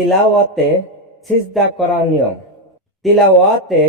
তিলাওয়াতে সিজদা করার নিয়ম। তিলাওয়াতে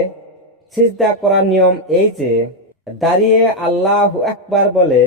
সিজদা করার নিয়ম এই যে, দাঁড়িয়ে আল্লাহু আকবার বলে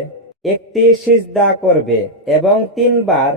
একটি সিজদা করবে এবং 3 বার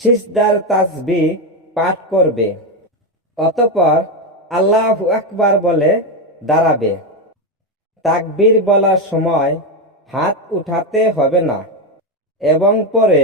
সিজদার তাসবিহ পাঠ করবে। অতঃপর আল্লাহু আকবার বলে দাঁড়াবে। তাকবীর বলার সময় হাত উঠাতে হবে না এবং পরে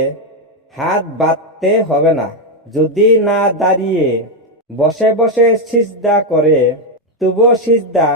হাত বাঁধতে হবে না। যদি না দাঁড়িয়ে বসে বসে সিজদা করে তবুও সিজদা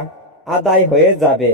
আদায় হয়ে যাবে।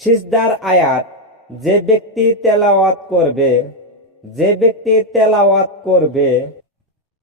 সিজদার আয়াত যে ব্যক্তি তেলাওয়াত করবে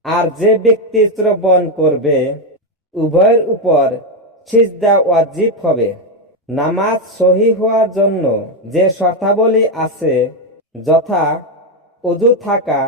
আর যে ব্যক্তি শ্রবণ করবে উভয়ের উপর সিজদা ওয়াজিব হবে। নামাজ সহিহ হওয়ার জন্য যে শর্তাবলী আছে, যথা ওযু থাকা,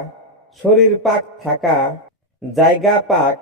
শরীর পাক থাকা, জায়গা পাক,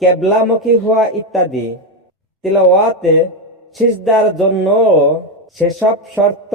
কেবলামুখী হওয়া ইত্যাদি, তিলাওয়াতে সিজদার জন্য সেসব শর্ত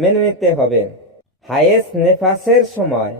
মেনে নিতে হবে। হায়েস নেফাসের সময়,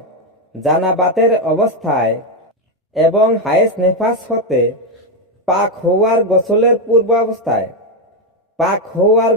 জানাবাতের অবস্থায় এবং হায়েস নেফাস হতে পাক হওয়ার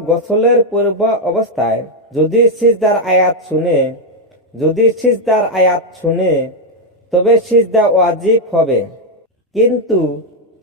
গোসলের পূর্ব অবস্থায় যদি সিজদার আয়াত শুনে তবে সিজদা ওয়াজিব হবে, কিন্তু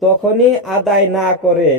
তখনই আদায় না করে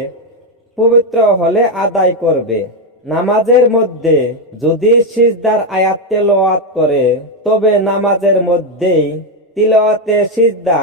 পবিত্র হলে আদায় করবে। নামাজের মধ্যে যদি সিজদার আয়াত তেলাওয়াত করে তবে নামাজের মধ্যেই তিলাওয়াতে সিজদা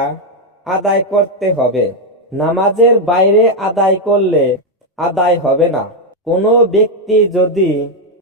আদায় করতে হবে। নামাজের বাইরে আদায় করলে আদায় হবে না। কোনো ব্যক্তি যদি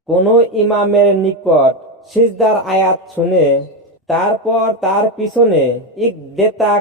কোনো ইমামের নিকট সিজদার আয়াত শুনে তারপর তার পিছনে ইকদেতা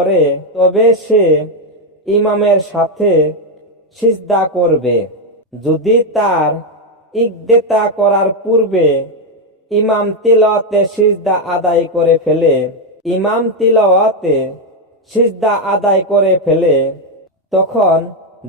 করে তবে সে ইমামের সাথে সিজদা করবে। যদি তার ইকদেতা করার পূর্বে ইমাম তিলাওয়াতে সিজদা আদায় করে ফেলে তখন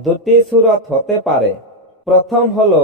দুটি সূরত হতে পারে। প্রথম হলো,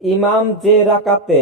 ইমাম যে রাকাতে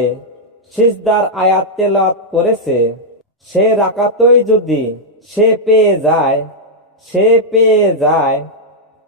সিজদার আয়াত তেলাওয়াত করেছে সে রাকাতই যদি সে পেয়ে যায়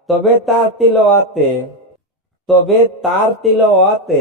তবে তার তিলাওয়াতে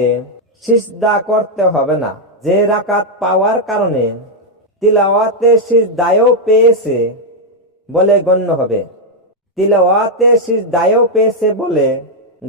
সিজদা করতে হবে না। যে রাকাত পাওয়ার কারণে তিলাওয়াতে সিজদায়ও পেয়েছে বলে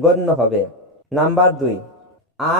গণ্য হবে। নাম্বার 2,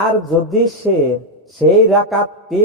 আর যদি সে সেই রাকাতটি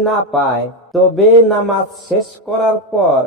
না পায় তবে নামাজ শেষ করার পর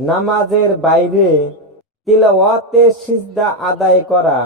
নামাজের বাইরে তিলাওয়াতে সিজদা আদায় করা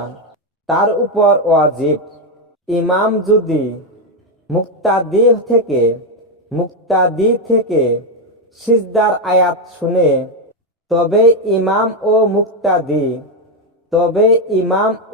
তার উপর ওয়াজিব। ইমাম যদি মুক্তাদি থেকে সিজদার আয়াত শুনে তবে ইমাম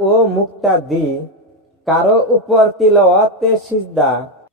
ও মুক্তাদি কারো উপর তিলাওয়াতে সিজদা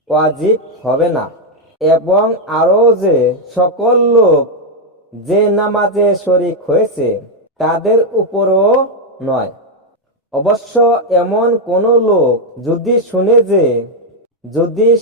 ওয়াজিব হবে না। এবং আরো যে সকল লোক যে নামাজে শরীক হয়েছে তাদের উপরও নয়। অবশ্য এমন কোন লোক যদি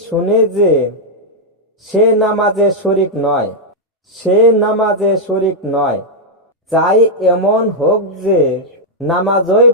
শুনে যে সে নামাজে শরীক নয়, চাই এমন হোক যে নামাজই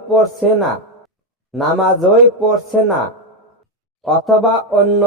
পড়ছে না অথবা অন্য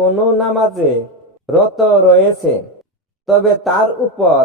কোনো নামাজে রত রয়েছে, তবে তার উপর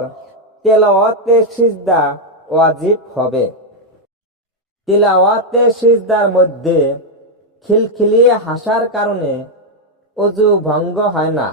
তেলাওয়াতে সিজদা ওয়াজিব হবে। তিলাওয়াতে সিজদার মধ্যে খিলখিলিয়ে হাসার কারণে ওযু ভঙ্গ হয় না,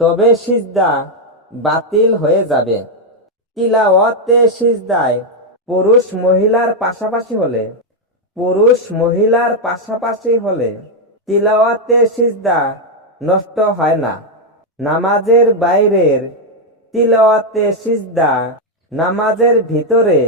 তবে সিজদা বাতিল হয়ে যাবে। তিলাওয়াতে সিজদায় পুরুষ মহিলার পাশাপাশি হলে তিলাওয়াতে সিজদা নষ্ট হয় না। নামাজের বাইরের তিলাওয়াতে সিজদা নামাজের ভিতরে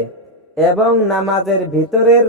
এবং নামাজের ভিতরের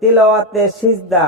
তিলাওয়াতে সিজদা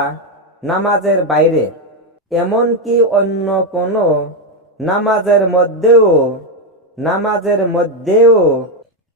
নামাজের বাইরে, এমনকি অন্য কোনো নামাজের মধ্যেও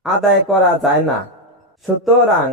আদায় করা যায় না। সুতরাং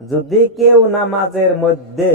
যদি কেউ নামাজের মধ্যে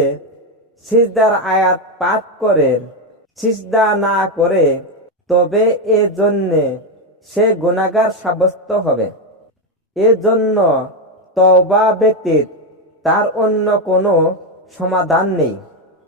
সিজদার আয়াত পাঠ করে সিজদা না করে, তবে এজন্যে সে গুনাহগার সাব্যস্ত হবে। এজন্য তওবা ব্যতীত তার অন্য কোনো সমাধান নেই।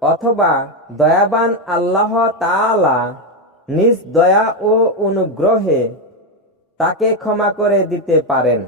অথবা দয়াবান আল্লাহ তাআলা নিজ দয়া ও অনুগ্রহে তাকে ক্ষমা করে দিতে পারেন।